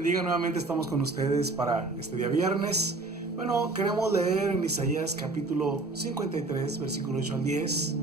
bendiga, nuevamente estamos con ustedes para este día viernes. Bueno, queremos leer en Isaías capítulo 53, versículo 8 al 10,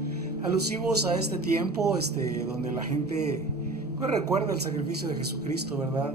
alusivos a este tiempo donde la gente pues recuerda el sacrificio de Jesucristo, ¿verdad?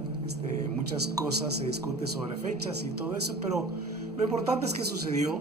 Muchas cosas se discuten sobre fechas y todo eso, pero lo importante es que sucedió,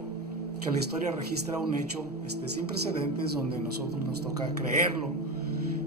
que la historia registra un hecho sin precedentes donde nosotros nos toca creerlo.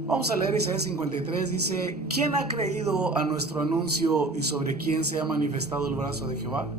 Vamos a leer Isaías 53, dice: ¿Quién ha creído a nuestro anuncio y sobre quién se ha manifestado el brazo de Jehová?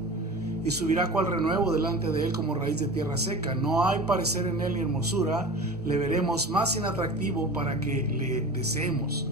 Y subirá cual renuevo delante de él como raíz de tierra seca. No hay parecer en él ni hermosura, le veremos más inatractivo para que le deseemos.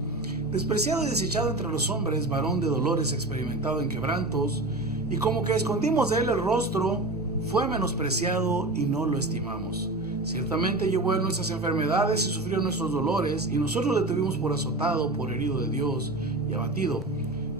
Despreciado y desechado entre los hombres, varón de dolores, experimentado en quebrantos, y como que escondimos de él el rostro, fue menospreciado y no lo estimamos. Ciertamente llevó él nuestras enfermedades y sufrió nuestros dolores, y nosotros le tuvimos por azotado, por herido de Dios y abatido.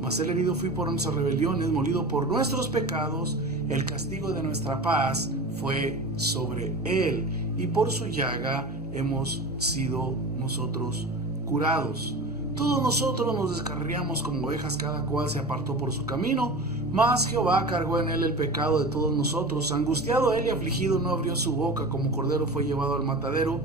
Mas él herido fue por nuestras rebeliones, molido por nuestros pecados, el castigo de nuestra paz fue sobre él, y por su llaga hemos sido nosotros curados. Todos nosotros nos descarriamos como ovejas, cada cual se apartó por su camino, mas Jehová cargó en él el pecado de todos nosotros. Angustiado él y afligido no abrió su boca, como cordero fue llevado al matadero,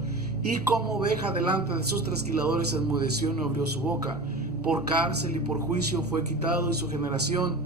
y como oveja delante de sus trasquiladores enmudeció y no abrió su boca. Por cárcel y por juicio fue quitado, y su generación,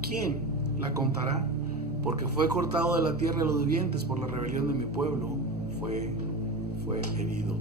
¿quién la contará? Porque fue cortado de la tierra de los vivientes, por la rebelión de mi pueblo fue herido.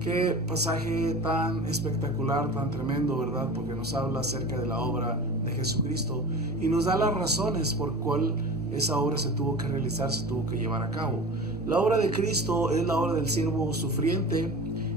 Qué pasaje tan espectacular, tan tremendo, ¿verdad? Porque nos habla acerca de la obra de Jesucristo y nos da las razones por cuál esa obra se tuvo que realizar, se tuvo que llevar a cabo. La obra de Cristo es la obra del siervo sufriente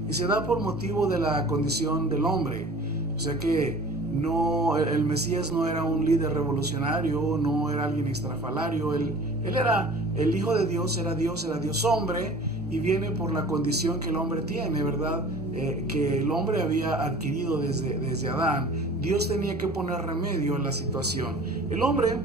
y se da por motivo de la condición del hombre. O sea que el Mesías no era un líder revolucionario, no era alguien extrafalario, él era el Hijo de Dios, era Dios hombre, y viene por la condición que el hombre tiene, ¿verdad? Que el hombre había adquirido desde Adán. Dios tenía que poner remedio a la situación. El hombre,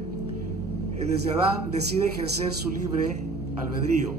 desde Adán, decide ejercer su libre albedrío.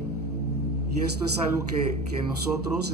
Y esto es algo que nosotros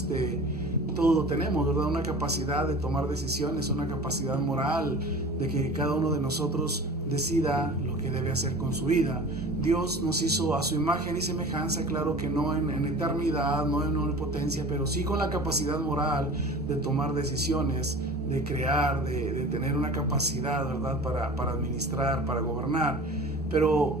todos tenemos, ¿verdad? Una capacidad de tomar decisiones, una capacidad moral, de que cada uno de nosotros decida lo que debe hacer con su vida. Dios nos hizo a su imagen y semejanza, claro que no en eternidad, no en omnipotencia, pero sí con la capacidad moral de tomar decisiones, de crear, de tener una capacidad, ¿verdad? Para administrar, para gobernar. Pero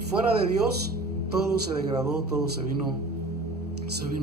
fuera de Dios, todo se degradó, todo se vino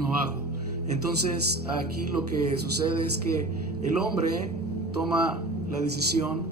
abajo. Entonces aquí lo que sucede es que el hombre toma la decisión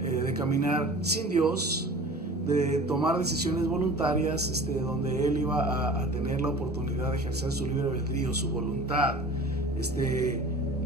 de caminar sin Dios, de tomar decisiones voluntarias, donde él iba a tener la oportunidad de ejercer su libre albedrío, su voluntad,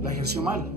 la ejerció mal.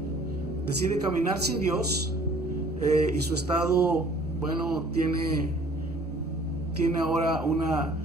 Decide caminar sin Dios, y su estado, bueno, tiene ahora una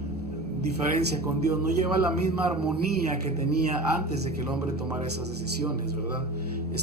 diferencia con Dios, no lleva la misma armonía que tenía antes de que el hombre tomara esas decisiones, ¿verdad?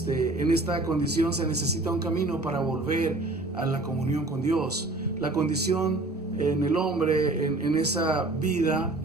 En esta condición se necesita un camino para volver a la comunión con Dios. La condición en el hombre, en esa vida,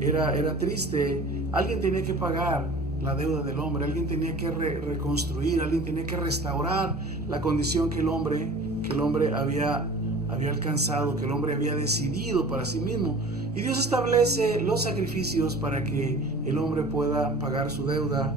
era triste. Alguien tenía que pagar la deuda del hombre, alguien tenía que reconstruir, alguien tenía que restaurar la condición que el hombre había alcanzado, que el hombre había decidido para sí mismo. Y Dios establece los sacrificios para que el hombre pueda pagar su deuda,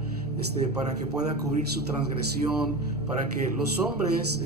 para que pueda cubrir su transgresión, para que los hombres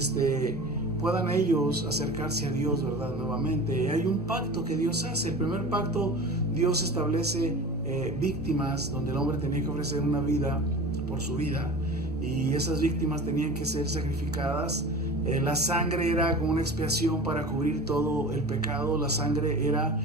puedan ellos acercarse a Dios, ¿verdad? Nuevamente. Hay un pacto que Dios hace. El primer pacto, Dios establece víctimas, donde el hombre tenía que ofrecer una vida por su vida, y esas víctimas tenían que ser sacrificadas. La sangre era como una expiación para cubrir todo el pecado. La sangre era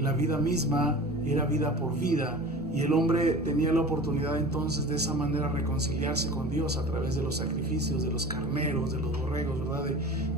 la vida misma, era vida por vida, y el hombre tenía la oportunidad entonces de esa manera reconciliarse con Dios a través de los sacrificios, de los carneros, de los borregos, ¿verdad?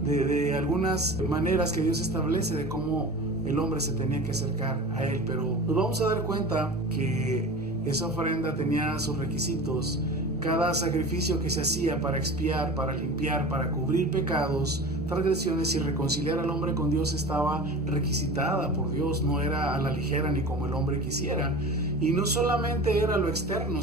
De algunas maneras que Dios establece de cómo el hombre se tenía que acercar a él. Pero nos vamos a dar cuenta que esa ofrenda tenía sus requisitos. Cada sacrificio que se hacía para expiar, para limpiar, para cubrir pecados, transgresiones y reconciliar al hombre con Dios estaba requisitada por Dios, no era a la ligera ni como el hombre quisiera. Y no solamente era lo externo,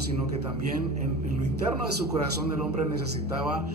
sino que también en lo interno de su corazón el hombre necesitaba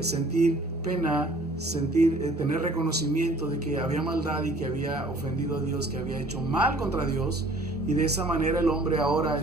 sentir pena tener reconocimiento de que había maldad y que había ofendido a Dios, que había hecho mal contra Dios, y de esa manera el hombre ahora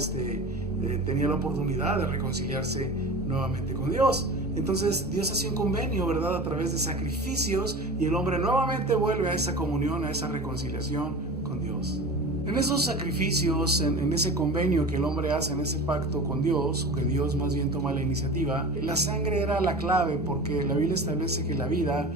tenía la oportunidad de reconciliarse nuevamente con Dios. Entonces Dios hace un convenio, ¿verdad?, a través de sacrificios, y el hombre nuevamente vuelve a esa comunión, a esa reconciliación con Dios. En esos sacrificios, en ese convenio que el hombre hace, en ese pacto con Dios, o que Dios más bien toma la iniciativa, la sangre era la clave, porque la Biblia establece que la vida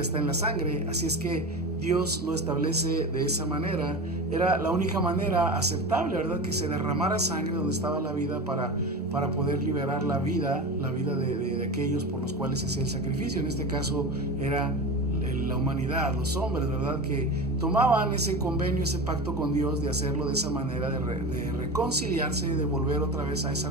está en la sangre. Así es que Dios lo establece de esa manera. Era la única manera aceptable, ¿verdad?, que se derramara sangre donde estaba la vida para poder liberar la vida de aquellos por los cuales se hacía el sacrificio. En este caso era la humanidad, los hombres, ¿verdad?, que tomaban ese convenio, ese pacto con Dios de hacerlo de esa manera, de reconciliarse, de volver otra vez a esa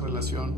relación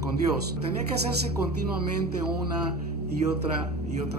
con Dios. Tenía que hacerse continuamente una y otra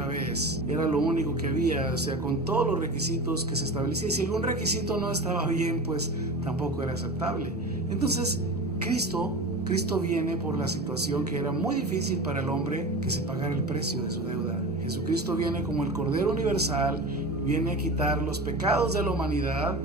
vez. Era lo único que había, o sea, con todos los requisitos que se establecían. Si algún requisito no estaba bien, pues tampoco era aceptable. Entonces, Cristo viene por la situación que era muy difícil para el hombre, que se pagara el precio de su deuda. Jesucristo viene como el Cordero Universal, viene a quitar los pecados de la humanidad.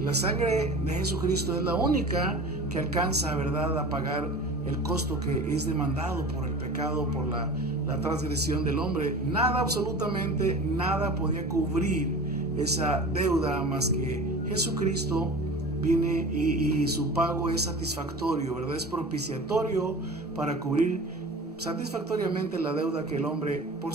La sangre de Jesucristo es la única que alcanza, ¿verdad?, a pagar el costo que es demandado por el pecado, por la transgresión del hombre. Nada, absolutamente nada podía cubrir esa deuda más que Jesucristo viene, y su pago es satisfactorio, ¿verdad? Es propiciatorio para cubrir satisfactoriamente la deuda que el hombre por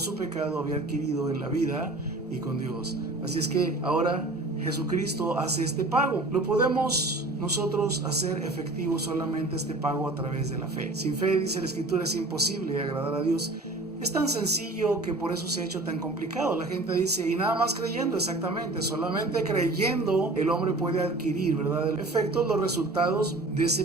su pecado había adquirido en la vida y con Dios. Así es que ahora Jesucristo hace este pago. Lo podemos nosotros hacer efectivo solamente este pago a través de la fe. Sin fe, dice la Escritura, es imposible agradar a Dios. Es tan sencillo que por eso se ha hecho tan complicado. La gente dice, y nada más creyendo, exactamente, solamente creyendo el hombre puede adquirir, ¿verdad?, el efecto, los resultados de ese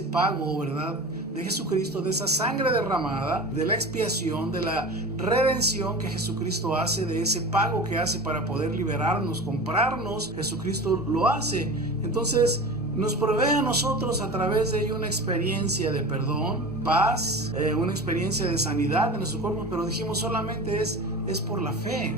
pago, ¿verdad?, de Jesucristo, de esa sangre derramada, de la expiación, de la redención que Jesucristo hace, de ese pago que hace para poder liberarnos, comprarnos. Jesucristo lo hace. Entonces nos provee a nosotros a través de ello una experiencia de perdón, paz, una experiencia de sanidad de nuestro cuerpo, pero dijimos solamente es por la fe,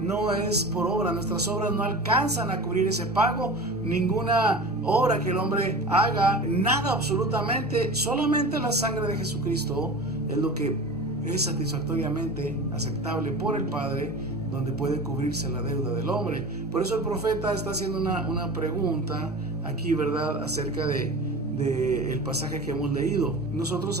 no es por obra. Nuestras obras no alcanzan a cubrir ese pago, ninguna obra que el hombre haga, nada absolutamente, solamente la sangre de Jesucristo es lo que es satisfactoriamente aceptable por el Padre, donde puede cubrirse la deuda del hombre. Por eso el profeta está haciendo una pregunta aquí, ¿verdad?, acerca de el pasaje que hemos leído. Nosotros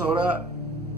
ahora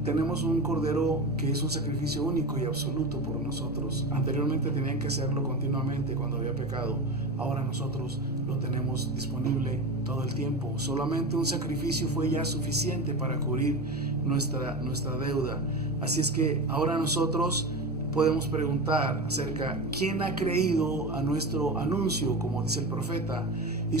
tenemos un cordero que es un sacrificio único y absoluto por nosotros. Anteriormente tenían que hacerlo continuamente cuando había pecado. Ahora nosotros lo tenemos disponible todo el tiempo. Solamente un sacrificio fue ya suficiente para cubrir nuestra deuda. Así es que ahora nosotros podemos preguntar acerca quién ha creído a nuestro anuncio, como dice el profeta, y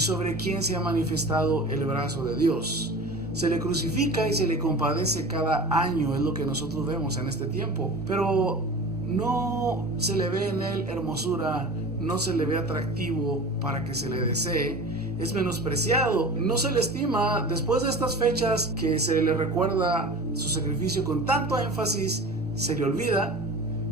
sobre quién se ha manifestado el brazo de Dios. Se le crucifica y se le compadece cada año, es lo que nosotros vemos en este tiempo, pero no se le ve en él hermosura, no se le ve atractivo para que se le desee, es menospreciado, no se le estima. Después de estas fechas que se le recuerda su sacrificio con tanto énfasis, se le olvida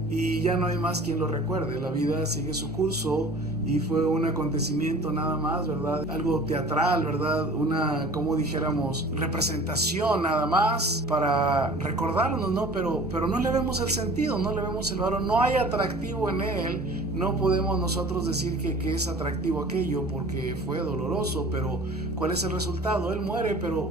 y ya no hay más quien lo recuerde. La vida sigue su curso y fue un acontecimiento nada más, ¿verdad? Algo teatral, ¿verdad? Una, como dijéramos, representación nada más para recordarnos, ¿no? Pero no le vemos el sentido, no le vemos el valor, no hay atractivo en él. No podemos nosotros decir que es atractivo aquello porque fue doloroso, pero ¿cuál es el resultado? Él muere, pero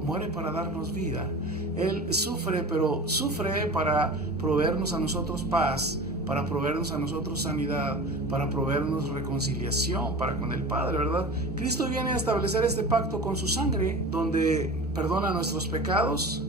muere para darnos vida. Él sufre, pero sufre para proveernos a nosotros paz, para proveernos a nosotros sanidad, para proveernos reconciliación para con el Padre, ¿verdad? Cristo viene a establecer este pacto con su sangre, donde perdona nuestros pecados,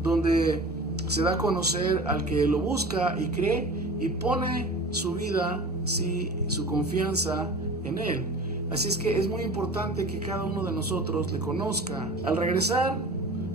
donde se da a conocer al que lo busca y cree y pone su vida, sí, su confianza en Él. Así es que es muy importante que cada uno de nosotros le conozca. Al regresar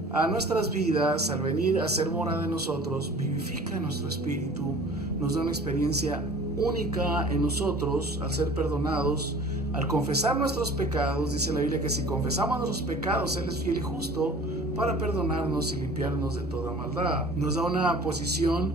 a nuestras vidas, al venir a ser morada de nosotros, vivifica nuestro espíritu, nos da una experiencia única en nosotros al ser perdonados, al confesar nuestros pecados. Dice la Biblia que si confesamos nuestros pecados, Él es fiel y justo para perdonarnos y limpiarnos de toda maldad. Nos da una posición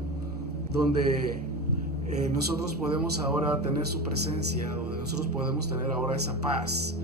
donde nosotros podemos ahora tener su presencia, donde nosotros podemos tener ahora esa paz.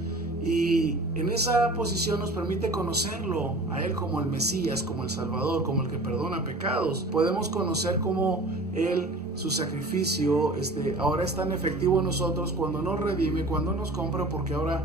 Y en esa posición nos permite conocerlo a Él como el Mesías, como el Salvador, como el que perdona pecados. Podemos conocer cómo Él, su sacrificio, ahora es tan efectivo en nosotros cuando nos redime, cuando nos compra, porque ahora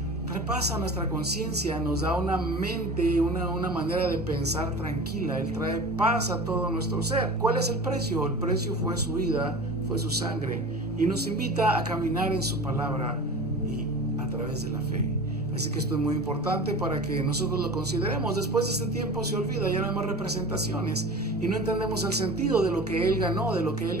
repasa nuestra conciencia, nos da una mente, una manera de pensar tranquila. Él trae paz a todo nuestro ser. ¿Cuál es el precio? El precio fue su vida, fue su sangre, y nos invita a caminar en su palabra y a través de la fe. Así que esto es muy importante para que nosotros lo consideremos. Después de este tiempo se olvida, ya no hay más representaciones y no entendemos el sentido de lo que Él ganó, de lo que Él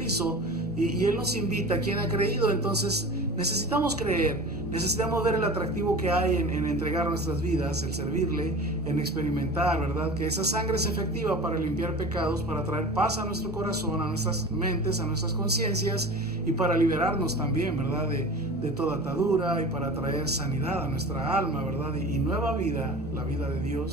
hizo, y Él nos invita. ¿Quién ha creído? Entonces necesitamos creer, necesitamos ver el atractivo que hay en entregar nuestras vidas, el servirle, en experimentar, ¿verdad? Que esa sangre es efectiva para limpiar pecados, para traer paz a nuestro corazón, a nuestras mentes, a nuestras conciencias, y para liberarnos también, ¿verdad? De toda atadura, y para traer sanidad a nuestra alma, ¿verdad? Y nueva vida, la vida de Dios,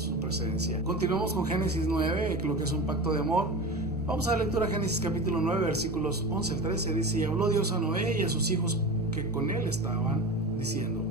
su presencia. Continuamos con Génesis 9, lo que es un pacto de amor. Vamos a la lectura. Génesis capítulo 9, versículos 11 al 13. Dice: y habló Dios a Noé y a sus hijos que con él estaban, diciendo: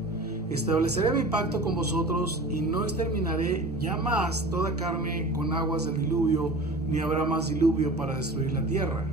estableceré mi pacto con vosotros y no exterminaré ya más toda carne con aguas del diluvio, ni habrá más diluvio para destruir la tierra.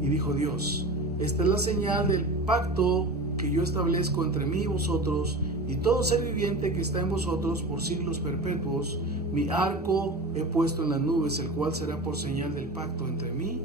Y dijo Dios: esta es la señal del pacto que yo establezco entre mí y vosotros y todo ser viviente que está en vosotros por siglos perpetuos. Mi arco he puesto en las nubes, el cual será por señal del pacto entre mí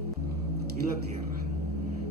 y la tierra.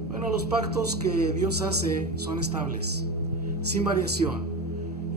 Bueno, los pactos que Dios hace son estables, sin variación.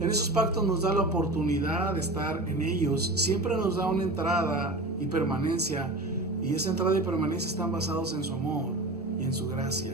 En esos pactos nos da la oportunidad de estar en ellos. Siempre nos da una entrada y permanencia, y esa entrada y permanencia están basados en su amor y en su gracia,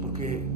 porque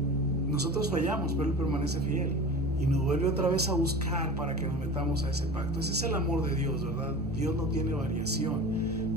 nosotros fallamos, pero Él permanece fiel y nos vuelve otra vez a buscar para que nos metamos a ese pacto. Ese es el amor de Dios, ¿verdad? Dios no tiene variación.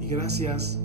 Y gracias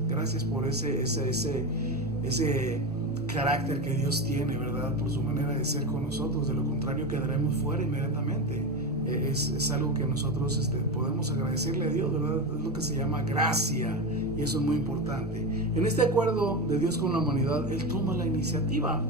por ese carácter que Dios tiene, ¿verdad? Por su manera de ser con nosotros. De lo contrario, quedaremos fuera inmediatamente. Es algo que nosotros podemos agradecerle a Dios, ¿verdad? Es lo que se llama gracia, y eso es muy importante. En este acuerdo de Dios con la humanidad, Él toma la iniciativa,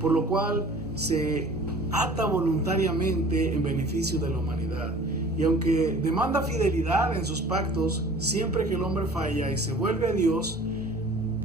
por lo cual se ata voluntariamente en beneficio de la humanidad. Y aunque demanda fidelidad en sus pactos, siempre que el hombre falla y se vuelve a Dios,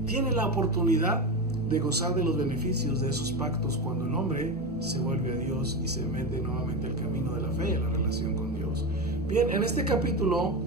tiene la oportunidad de gozar de los beneficios de esos pactos cuando el hombre se vuelve a Dios y se mete nuevamente al camino de la fe y a la relación con Dios. Bien, en este capítulo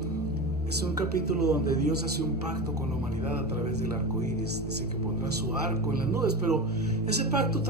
es un capítulo donde Dios hace un pacto con la humanidad a través del arco iris. Dice que pondrá su arco en las nubes, pero ese pacto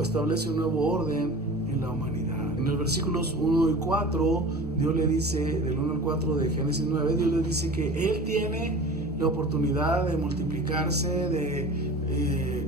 establece un nuevo orden en la humanidad. En los versículos 1 y 4, Dios le dice, del 1 al 4 de Génesis 9, Dios le dice que Él tiene la oportunidad de multiplicarse, de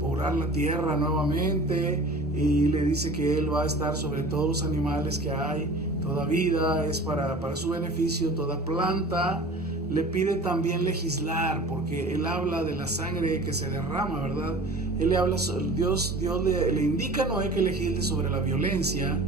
poblar la tierra nuevamente, y le dice que Él va a estar sobre todos los animales que hay. Toda vida es para su beneficio, toda planta. Le pide también legislar, porque Él habla de la sangre que se derrama, ¿verdad? Él le habla, Dios le indica a Noé que legisle sobre la violencia.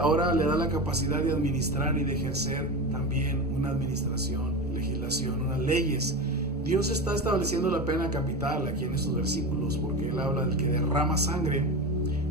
Ahora le da la capacidad de administrar y de ejercer también una administración, legislación, unas leyes. Dios está estableciendo la pena capital aquí en estos versículos, porque Él habla del que derrama sangre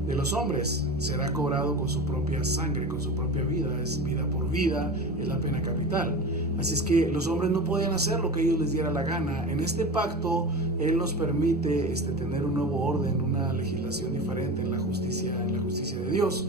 de los hombres, será cobrado con su propia sangre, con su propia vida. Es vida por vida, es la pena capital. Así es que los hombres no pueden hacer lo que ellos les diera la gana. En este pacto Él nos permite tener un nuevo orden, una legislación diferente en la justicia de Dios.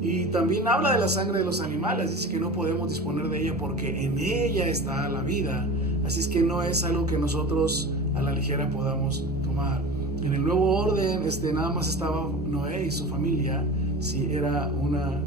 Y también habla de la sangre de los animales. Dice que no podemos disponer de ella porque en ella está la vida. Así es que no es algo que nosotros a la ligera podamos tomar. En el nuevo orden, nada más estaba Noé y su familia. Sí, era una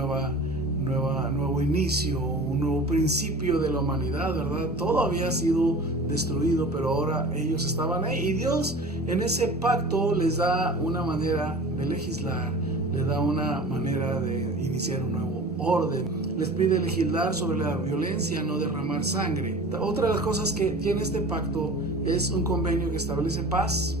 nuevo inicio, un nuevo principio de la humanidad, ¿verdad? Todo había sido destruido, pero ahora ellos estaban ahí. Y Dios en ese pacto les da una manera de legislar, les da una manera de iniciar un nuevo orden. Les pide legislar sobre la violencia, no derramar sangre. Otra de las cosas que tiene este pacto es un convenio que establece paz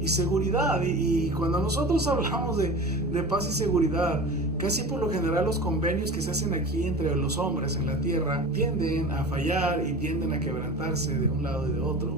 y seguridad. Y cuando nosotros hablamos de paz y seguridad, casi por lo general los convenios que se hacen aquí entre los hombres en la tierra tienden a fallar y tienden a quebrantarse de un lado y de otro.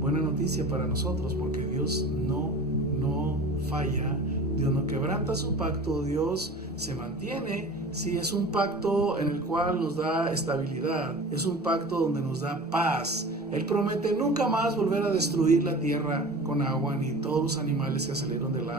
Buena noticia para nosotros, porque Dios Dios no falla, Dios no quebranta su pacto, Dios se mantiene. Sí, es un pacto en el cual nos da estabilidad, es un pacto donde nos da paz. Él promete nunca más volver a destruir la tierra con agua, ni todos los animales que salieron del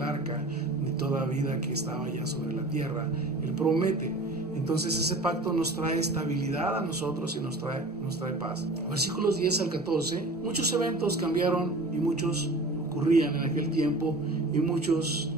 arca, ni toda vida que estaba ya sobre la tierra. Él promete. Entonces ese pacto nos trae estabilidad a nosotros y nos trae paz. Versículos 10 al 14. Muchos eventos cambiaron y muchos ocurrían en aquel tiempo y muchos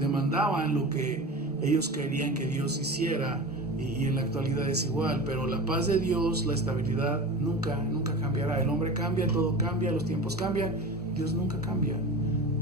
demandaban lo que ellos querían que Dios hiciera, y en la actualidad es igual, pero la paz de Dios, la estabilidad nunca cambiará. El hombre cambia, todo cambia, los tiempos cambian, Dios nunca cambia.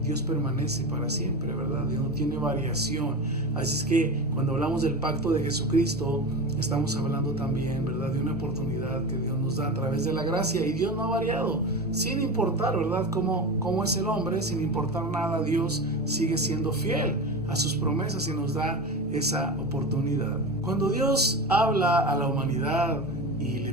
Dios permanece para siempre, ¿verdad? Dios no tiene variación. Así es que cuando hablamos del pacto de Jesucristo, estamos hablando también, ¿verdad?, de una oportunidad que Dios nos da a través de la gracia, y Dios no ha variado, sin importar, ¿verdad?, cómo es el hombre, sin importar nada, Dios sigue siendo fiel a sus promesas y nos da esa oportunidad. Cuando Dios habla a la humanidad y le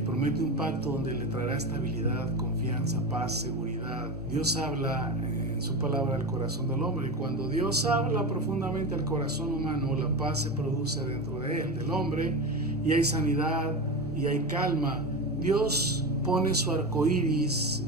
promete un pacto donde le traerá estabilidad, confianza, paz, seguridad, Dios habla su palabra al corazón del hombre, y cuando Dios habla profundamente al corazón humano, la paz se produce dentro de él, del hombre, y hay sanidad y hay calma. Dios pone su arco iris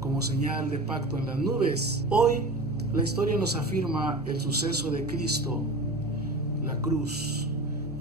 como señal de pacto en las nubes. Hoy la historia nos afirma el suceso de Cristo, la cruz,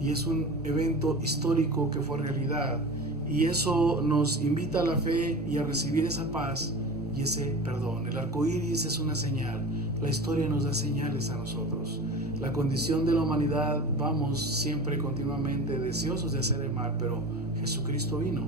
y es un evento histórico que fue realidad, y eso nos invita a la fe y a recibir esa paz y ese perdón. El arco iris es una señal. La historia nos da señales a nosotros. La condición de la humanidad, vamos siempre continuamente deseosos de hacer el mal, pero Jesucristo vino,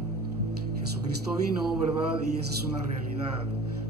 ¿verdad? Y esa es una realidad.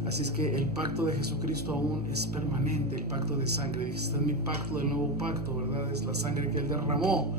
Así es que el pacto de Jesucristo aún es permanente, el pacto de sangre. Este es mi pacto del nuevo pacto, ¿verdad? Es la sangre que Él derramó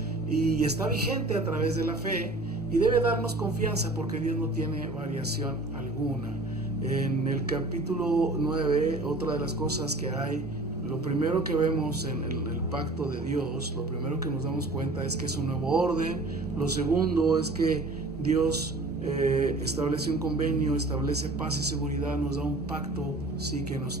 y está vigente a través de la fe, y debe darnos confianza porque Dios no tiene variación alguna. En el capítulo 9, otra de las cosas que hay, lo primero que vemos en el pacto de Dios, lo primero que nos damos cuenta es que es un nuevo orden. Lo segundo es que Dios establece un convenio, establece paz y seguridad, nos da un pacto, sí, que nos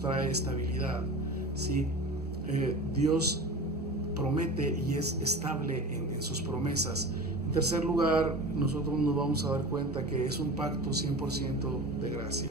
trae estabilidad, sí. Dios promete y es estable en sus promesas. En tercer lugar, nosotros nos vamos a dar cuenta que es un pacto 100% de gracia.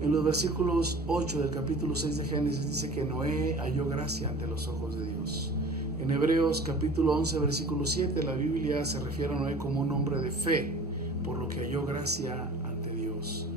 En los versículos 8 del capítulo 6 de Génesis dice que Noé halló gracia ante los ojos de Dios. En Hebreos capítulo 11 versículo 7 la Biblia se refiere a Noé como un hombre de fe, por lo que halló gracia ante Dios.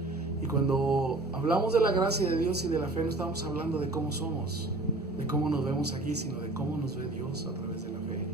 Y cuando hablamos de la gracia de Dios y de la fe, no estamos hablando de cómo somos, de cómo nos vemos aquí, sino de cómo nos ve Dios a través de la fe.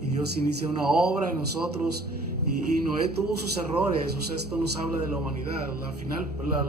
Y Dios inicia una obra en nosotros, y Noé tuvo sus errores. O sea, esto nos habla de la humanidad. La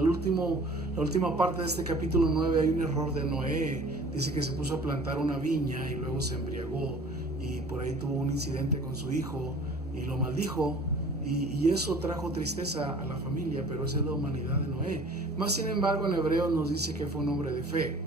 última parte de este capítulo 9 hay un error de Noé. Dice que se puso a plantar una viña y luego se embriagó, y por ahí tuvo un incidente con su hijo y lo maldijo, y eso trajo tristeza a la familia, pero esa es la humanidad de Noé. Más sin embargo, en Hebreos nos dice que fue un hombre de fe,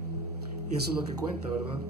y eso es lo que cuenta, ¿verdad?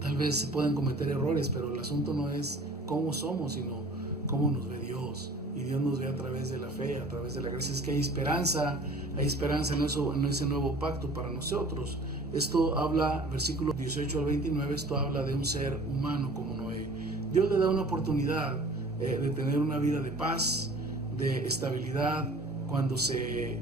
Tal vez se pueden cometer errores, pero el asunto no es cómo somos, sino cómo nos ve Dios. Y Dios nos ve a través de la fe, a través de la gracia. Es que hay esperanza en ese nuevo pacto para nosotros. Esto habla, versículos 18 al 29, esto habla de un ser humano como Noé. Dios le da una oportunidad de tener una vida de paz, de estabilidad, cuando se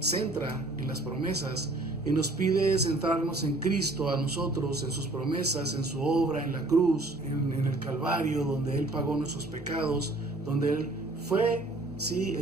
centra en las promesas, y nos pide centrarnos en Cristo, a nosotros, en sus promesas, en su obra, en la cruz, en el Calvario, donde Él pagó nuestros pecados, donde Él fue, sí,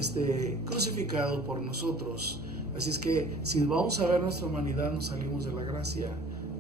crucificado por nosotros. Así es que si vamos a ver nuestra humanidad, nos salimos de la gracia.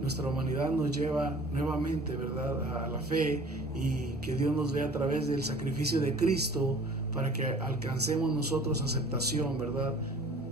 Nuestra humanidad nos lleva nuevamente, ¿verdad?, a la fe, y que Dios nos vea a través del sacrificio de Cristo para que alcancemos nosotros aceptación, ¿verdad?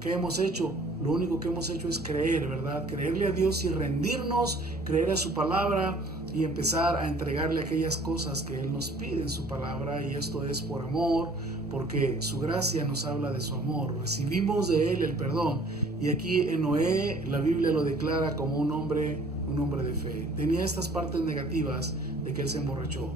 ¿Qué hemos hecho? Lo único que hemos hecho es creer, ¿verdad? Creerle a Dios y rendirnos, creer a su palabra y empezar a entregarle aquellas cosas que Él nos pide en su palabra, y esto es por amor, porque su gracia nos habla de su amor. Recibimos de Él el perdón, y aquí en Noé la Biblia lo declara como un hombre de fe. Tenía estas partes negativas de que él se emborrachó,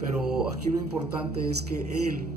pero aquí lo importante es que él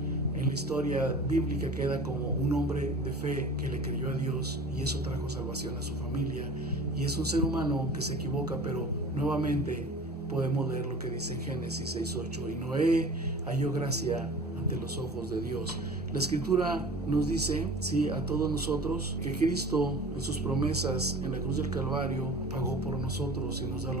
en la historia bíblica queda como un hombre de fe que le creyó a Dios y eso trajo salvación a su familia. Y es un ser humano que se equivoca, pero nuevamente podemos leer lo que dice en Génesis 6:8. Y Noé halló gracia ante los ojos de Dios. La Escritura nos dice, sí, a todos nosotros, que Cristo en sus promesas en la cruz del Calvario pagó por nosotros y nos da la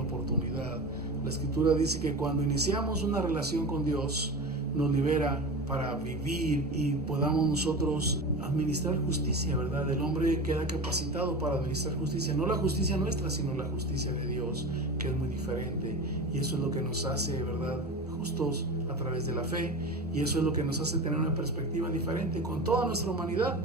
oportunidad. La Escritura dice que cuando iniciamos una relación con Dios, nos libera para vivir y podamos nosotros administrar justicia, ¿verdad? El hombre queda capacitado para administrar justicia, no la justicia nuestra, sino la justicia de Dios, que es muy diferente. Y eso es lo que nos hace, ¿verdad?, justos a través de la fe, y eso es lo que nos hace tener una perspectiva diferente con toda nuestra humanidad.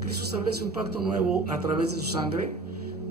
Cristo establece un pacto nuevo a través de su sangre,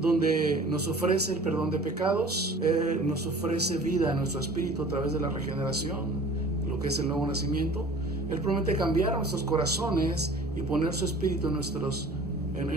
donde nos ofrece el perdón de pecados, nos ofrece vida a nuestro espíritu a través de la regeneración, lo que es el nuevo nacimiento. Él promete cambiar nuestros corazones y poner su espíritu en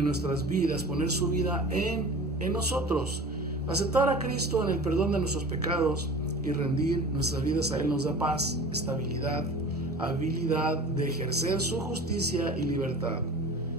nuestras vidas, poner su vida en nosotros. Aceptar a Cristo en el perdón de nuestros pecados y rendir nuestras vidas a Él nos da paz, estabilidad, habilidad de ejercer su justicia y libertad.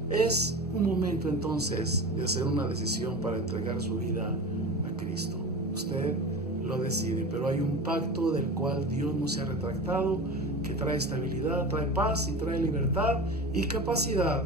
Es un momento entonces de hacer una decisión para entregar su vida a Cristo. Usted lo decide, pero hay un pacto del cual Dios no se ha retractado, que trae estabilidad, trae paz y trae libertad y capacidad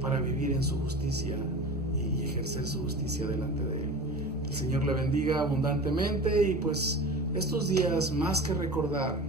para vivir en su justicia y ejercer su justicia delante de Él. El Señor le bendiga abundantemente y pues estos días, más que recordar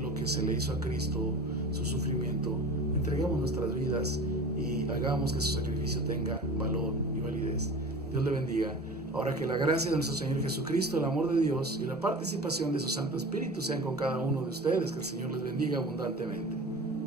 lo que se le hizo a Cristo, su sufrimiento, entreguemos nuestras vidas y hagamos que su sacrificio tenga valor y validez. Dios le bendiga. Ahora que la gracia de nuestro Señor Jesucristo, el amor de Dios y la participación de su Santo Espíritu sean con cada uno de ustedes. Que el Señor les bendiga abundantemente.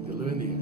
Dios le bendiga.